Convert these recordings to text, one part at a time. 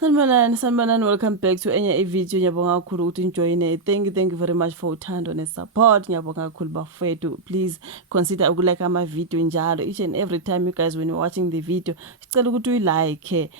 Sanibonani, welcome back to enye video. Ngiyabonga kakhulu ukuthi nijoyine. Thank you very much for uthando ne-support. Ngiyabonga kakhulu bafethu. Please consider ukulike ama-video njalo. Each and every time you guys when you're watching the video, sicela ukuthi uyilike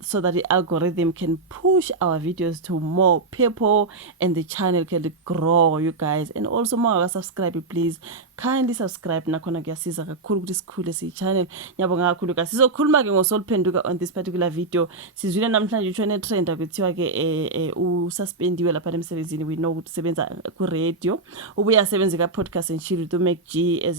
so that the algorithm can push our videos to more people and the channel can grow, you guys. And also uma subscribe, please kindly subscribe. Nakhona kuyasiza kakhulu ukuthi sikhule siyi-channel. Ngiyabonga kakhulu guys. Sizokhuluma ke ngoSolphenduka on this particular video. Sizwile namhlanje ushone trend akuthiwa ke ususpendiwe lapha emsebenzini. We know ukuthi sebenza ku radio, ubuya sebenza ka podcast and chill to make G as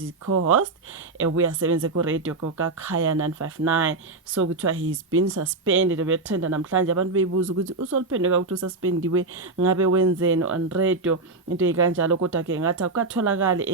his co-host, ubuya sebenza ku radio ka Khaya 959. So kuthiwa he's been suspended. Ubuya trend namhlanje abantu beyibuza ukuthi uSolphenduka ukuthi ususpendiwe ngabe wenzeni on radio into ekanjalo, kodwa ke ngathi akatholakala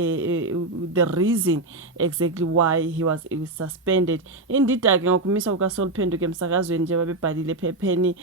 the reason exactly why he was suspended. Indeed ke ngokumisa kukaSolphenduka emsakazweni nje babebhalile ephepheni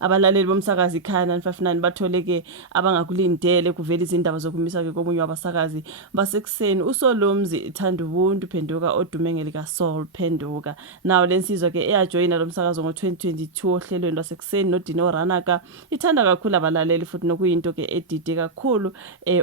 abalaleli bomsakazi Khaya 959 batholeke abangakulindele kuvela izindaba zokumisa ke komunye wabasakazi basekuseni uSolomzi Thandubuntu Phenduka odume ngelika Solphenduka. Now lensizwa ke eyajoyina lo msakazo ngo2022 ohlelweni lwasekuseni noDino Ranaka ithanda kakhulu abalaleli futhi nokuyinto ke edide kakhulu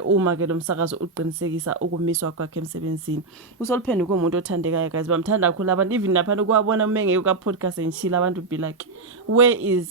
uma ke lo msakazo uqinisekisa ukumiswa kwakhe emsebenzini. uSolphenduka umuntu othandekayo guys, bamthanda kakhulu abantu, even lapha kwabona umenge ka podcast and chill abantu be like, where is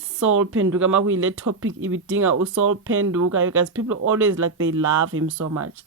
Solphenduka makuyile topic ibidinga uSolphenduka, you guys. People always like they love him so much.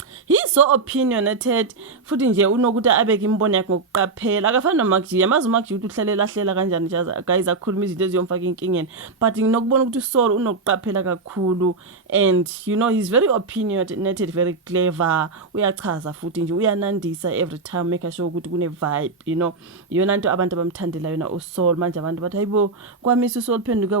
He's so opinionated futhi nje unokuthi abeke imbono yakhe ngokuqaphela. Akafana noMakji. Yamazi uMakji ukuthi uhlalela lahlela kanjani nje guys, akhuluma izinto eziyomfaka inkingeni, but nginokubona ukuthi uSol unokuqaphela kakhulu, and you know he's very opinionated, very clever, uyachaza futhi nje uyanandisa every time, make sure ukuthi kune vibe, you know. Iyona nto abantu abamthandela yona uSol. Manje abantu bathi hayibo kwamisa uSolphenduka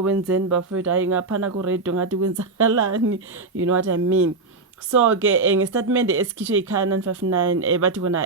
wenzeni bafethu, hayi ngaphana ku radio ngathi kwenzakalani, you know what I mean. So ke ngestatement esikhishwe iKhaya 959 bathi kona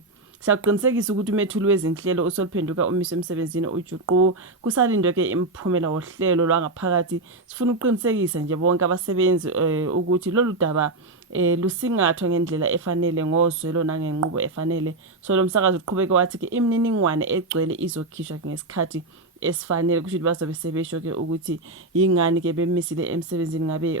siyaqinisekisa ukuthi umethuli wezinhlelo uSolphenduka umise emsebenzini ujuqu. Kusalindwe ke imphumela wohlelo lwangaphakathi. Sifuna uqinisekisa nje bonke abasebenzi ukuthi lolu daba lusingathwa ngendlela efanele ngozwelo nangenqubo efanele. So lo msakazo uqhubeke wathi ke imininingwane egcwele izokhishwa ngesikhathi esifanele, kusho ukuthi bazobe sebesho ke ukuthi yingani ke bemisile emsebenzini, ngabe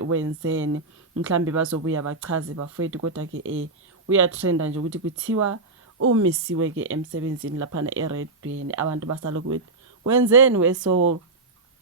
wenzeni, mhlambe bazobuya bachaze bafethu. Kodwa ke uyatrenda nje ukuthi kuthiwa umisiwe ke emsebenzini lapha eredweni. Abantu basaloku wenzeni weSol.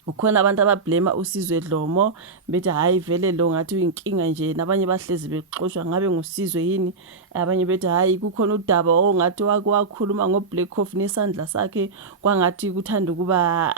Ukhona abantu abablema uSizwe Dlomo bethi hayi vele lo ngathi uyinkinga nje, nabanye bahlezi bexoshwa ngabe ngusizwe yini. Abanye bethi hayi kukhona udaba ongathi wakhuluma ngoBlack Coffee nesandla sakhe kwangathi kuthanda ukuba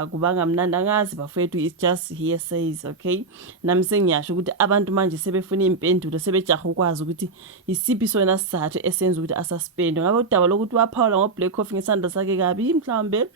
akubanga mnandi. Angazi bafethu, it's just hearsays, okay. Nami sengiyasho ukuthi abantu manje sebefuna impendulo, sebejaha ukwazi ukuthi isiphi sona sizathu esenza ukuthi asuspend. Ngabe udaba lokuthi waphawula ngoBlack Coffee ngesandla sakhe kabi, mhlambe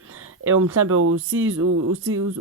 mhlambe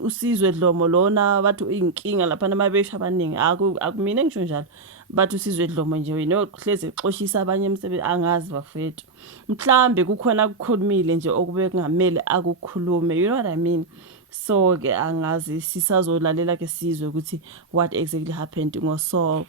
uSizwe Dlomo lona bathi uyinkinga lapha namabesha abaningi. Akumina ngisho njalo, bathi uSizwe Dlomo nje wena ohleze exoshisa abanye emsebenzi. Angazi bafethu, mhlambe kukhona akukhulumile nje okube kungamele akukhulume, you know what I mean. So ke angazi, sisazolalela ke sizwe ukuthi what exactly happened ngoSol.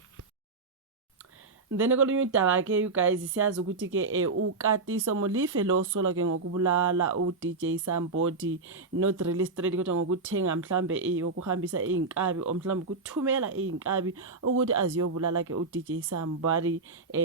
Then kolunye udaba ke you guys, siyazi ukuthi ke uKatiso Molefe lo sola ke ngokubulala uDJ Sambodi, not really straight kodwa ngokuthenga mhlambe ukuhambisa izinkabi omhlambe ukuthumela izinkabi ukuthi aziyobulala ke uDJ Sambodi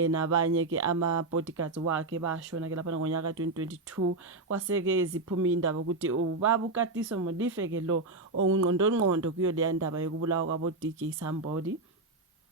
nabanye ke ama bodyguards wakhe bashona ke lapha ngonyaka 2022. Kwaseke ziphuma indaba ukuthi ubaba uKatiso Molefe ke lo ongqondongqondo kuyo le ndaba yokubulawa kwabo DJ Sambodi.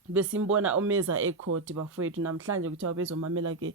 Besimbona umeza ecourt bafethu namhlanje kuthiwa bezomamela ke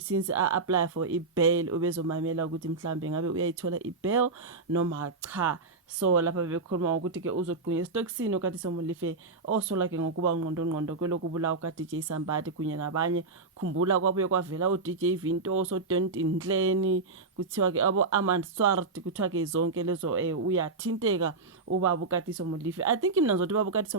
since apply for bail, ubezomamela ukuthi mhlambe ngabe uyayithola bail noma cha. So lapha bekhuluma ukuthi ke uzoqhunya esitokisini uKatiso Molefe osola ke ngokuba ngqondongqondo kwelokubulawa kaDJ Sambodi kunye nabanye. Khumbula kwabuye kwavela uDJ Vintoso, Tonti Ndleni, kuthiwa ke abo Amand Swart, kuthiwa ke zonke lezo uyathinteka ubaba uKatiso Molefe. I think mina ngizothi ubaba uKatiso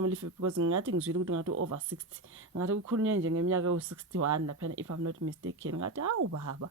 Molefe because ngathi ngizwile ukuthi ngathi over 60, ngathi ukukhulunywa nje ngeminyaka u61 lapha if I'm not mistaken. Ngathi hawu baba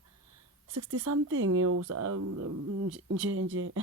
60 something nje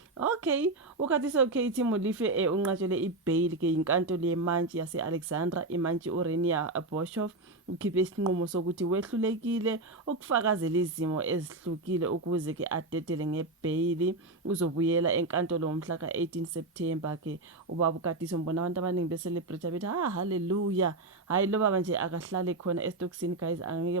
Okay, ukhathiso Katie Molefe unqatshelwe ibail ke inkantolo yemantshi yase-Alexandra imantshi uRenia Boshoff ukhiphe isinqumo sokuthi wehlulekile ukufakazela izimo ezihlukile ukuze ke adedele ngebail uzobuyela enkantolo ngomhla ka-18 September ke ubaba uKatiso mbona abantu abaningi becelebrate bethi hallelujah hayi lo baba nje akahlale khona estokisini guys angeke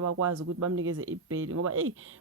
bakwazi ukuthi bamnikeze ibail ngoba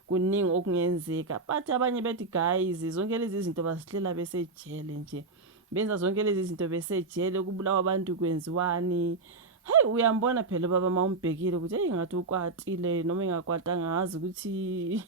kuningi okungenzeka but abanye bethi guys zonke lezi zinto basihlela besejele nje benza zonke lezi zinto besejele kubulawa abantu kwenziwani. Hey uyambona phela baba mawumbhekile ukuthi ngathi ukwatile noma engakwatanga ngazi ukuthi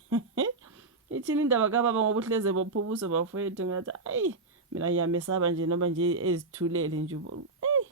ithini indaba kababa ngoba uhleze bophubuso bafowethu ngathi mina ngiyamesaba nje noma nje ezithulele nje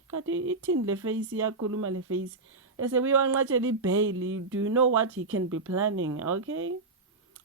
kanti ithini le face iyakhuluma le face ese uyiwanqatshela ibail. Do you know what he can be planning? Okay,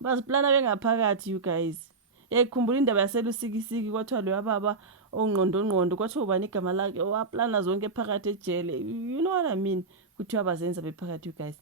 baziplana bengaphakathi you guys. Yakhumbula indaba yaselusikisiki kwathiwa lo yababa ongqondo kwathiwa ubani igama lakhe owaplana zonke phakathi ejele. You know what I mean? Kuthiwa bazenza bephakathi you guys.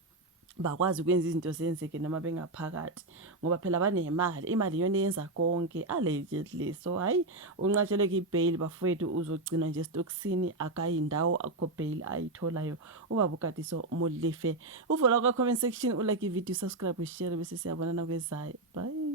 Bakwazi ukwenza izinto zenzeke noma bengaphakathi ngoba phela banemali, imali yona yenza konke allegedly. So hayi unqatshelwe ibail bafowethu uzogcina nje estokisini akayindawo akho bail ayitholayo ubaba uKatiso Molefe. Uvola kwa comment section, ulike ivideo, subscribe, share bese siyabonana kwezayo. Bye.